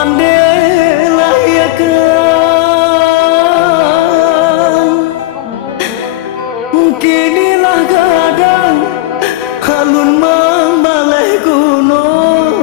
mandelayakan kinilah kadang alun mambalai gunung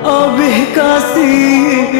abih kasih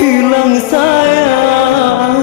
hilang sayang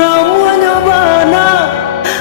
ramuannya bana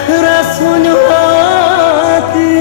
rasanya hati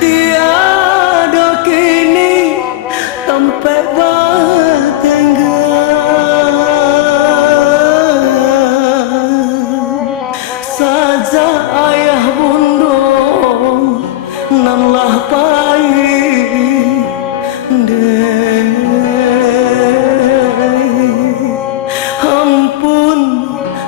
tiada kini sampai batenggan saja ayah bundo nanlah pahit ampun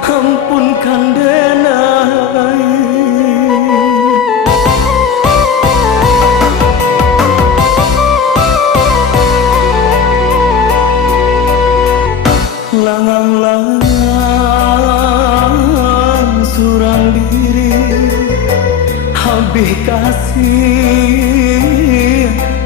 ampunkan denai langang-langang surang diri habis kasih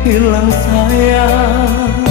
hilang sayang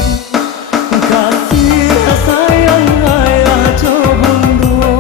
kasih sayang ayah cobundo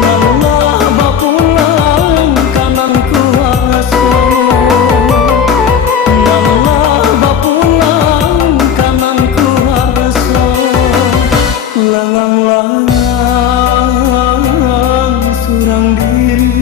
nalah bapulang kanan kuasa nalah bapulang kanan kuasa langang-langang surang diri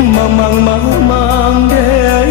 mamang-mamang deh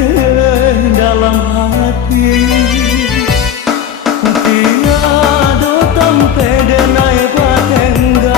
dalam hati tiada tampe denai batenggan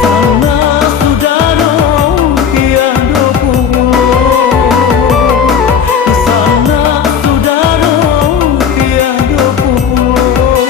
sana sudaro tiada pulau sana sudaro tiada pulau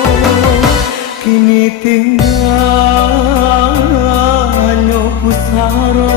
kini tinggal hanya pusaro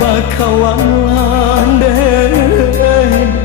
bakawan landai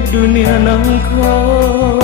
dunia nangkau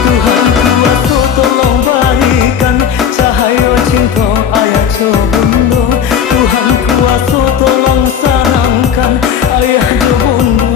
Tuhan kuasa tolong berikan cahaya cinta ayah cobundo Tuhan kuasa tolong sanangkan ayah cobundo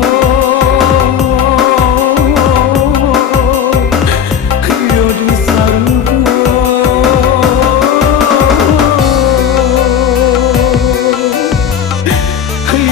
yo di sarungku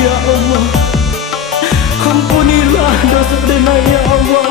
ya Allah ampunilah dosa denai ya Allah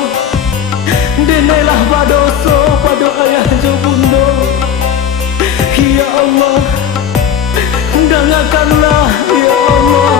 denailah badoso pada ayah cobundo ya Allah dengarkanlah ya Allah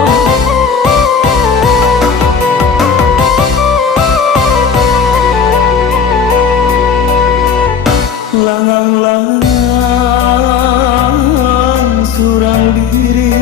langang-langang surang diri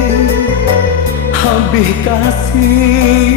habis kasih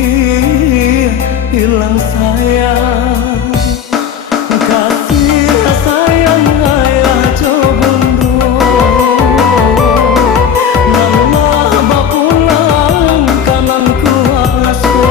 hilang sayang kasih sayang ayah cobundo nalah bapulang kanan kuasa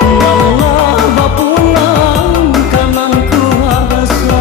nalah bapulang kanan kuasa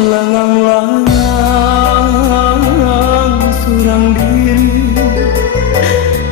langang-langang surang diri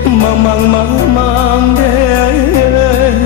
mamang-mamang deh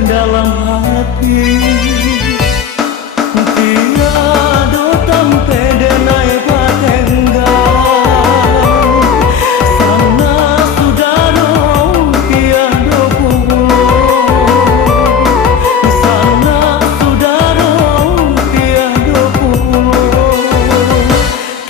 dalam hati tiada tampe denai batenggan sana sudaro tiada pulau sana sudaro tiada pulau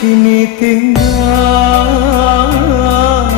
kini tinggal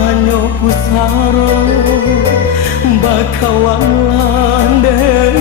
hanya pusaro bakawan landai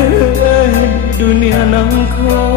dunia nangkau